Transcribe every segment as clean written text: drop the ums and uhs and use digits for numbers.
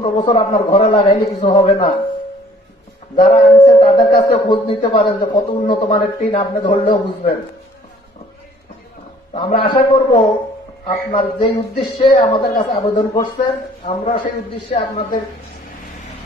15 বছর আপনার ঘরে লাগাইলে কিছু হবে না। যারা আনছে তাদের কাছে খোঁজ নিতে পারেন যে কত উন্নত মানের টিন, আপনি ধরলেও বুঝবেন। আমরা আশা করব আপনার যে উদ্দেশ্যে আমাদের কাছে আবেদন করছেন, আমরা সেই উদ্দেশ্যে আপনাদের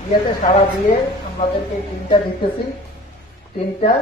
ইয়েতে সাড়া দিয়ে আমাদেরকে টিনটা দিতেছি। টিনটা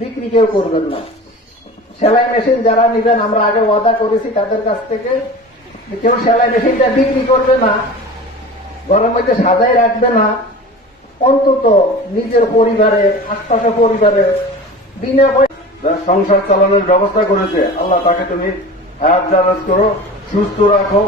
বিক্রি কেউ করবেন না। সেলাই মেশিন যারা নিবেন, আমরা আগে ওয়াদা করেছি তাদের কাছ থেকে, কেউ সেলাই মেশিনটা বিক্রি করবে না, ঘরের মধ্যে সাজাই রাখবে না। অন্তত নিজের পরিবারের, আশপাশে পরিবারের বিনা সংসার চালানোর ব্যবস্থা করেছে, আল্লাহ তাকে তুমি হায়াত দারাজ করো, সুস্থ রাখো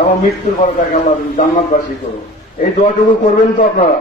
এবং মৃত্যুর পরে তাকে আল্লাহ জান্নাতবাসী করো। এই দোয়াটুকু করবেন তো আপনারা?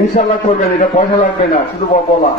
ইনশাল্লাহ করবেন। এটা পয়সা লাগবে না, শুধু বলা।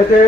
এতে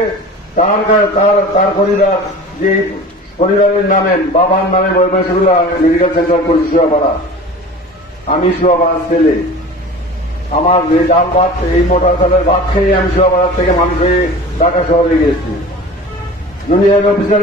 তার পরিবার, যে পরিবারের নামে, বাবার নামে সেগুলো মেডিকেল সেন্টার করছি শুয়াপাড়া। আমি শুয়াপাড়ার ছেলে, আমার যে ডাল ভাত, এই মোটা চালের ভাত খেয়ে আমি শুয়াপাড়ার থেকে মানুষ হয়ে ঢাকা শহরে গিয়েছি। জুনিয়র অফিসার,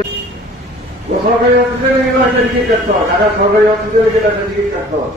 সরকারি অফিসারে এগুলো একটা টিকিট কাটতে হয়, ঢাকা সরকারি অফিসারে গেলে একটা টিকিট কাটতে হয়।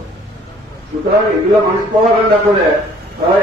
সুতরাং এগুলো মানুষ প্রভাকাণ্ডা করে তারা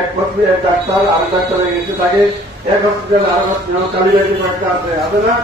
এক বছর এক ডাক্তার আরেক ডাক্তার হয়ে গেছে, তাকে এক হসপিটাল আর হসপিটাল কালীবাড়িতে একটা আছে না।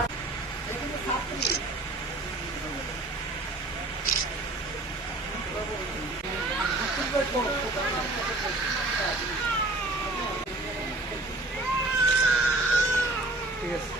ঠিক আছে।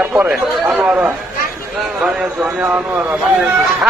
এরপরে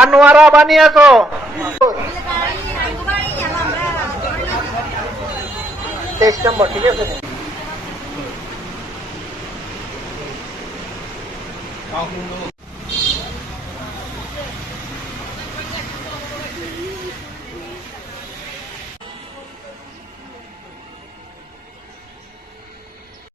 আনোয়ারা বানিয়েছো 23 নম্বর, ঠিক আছে।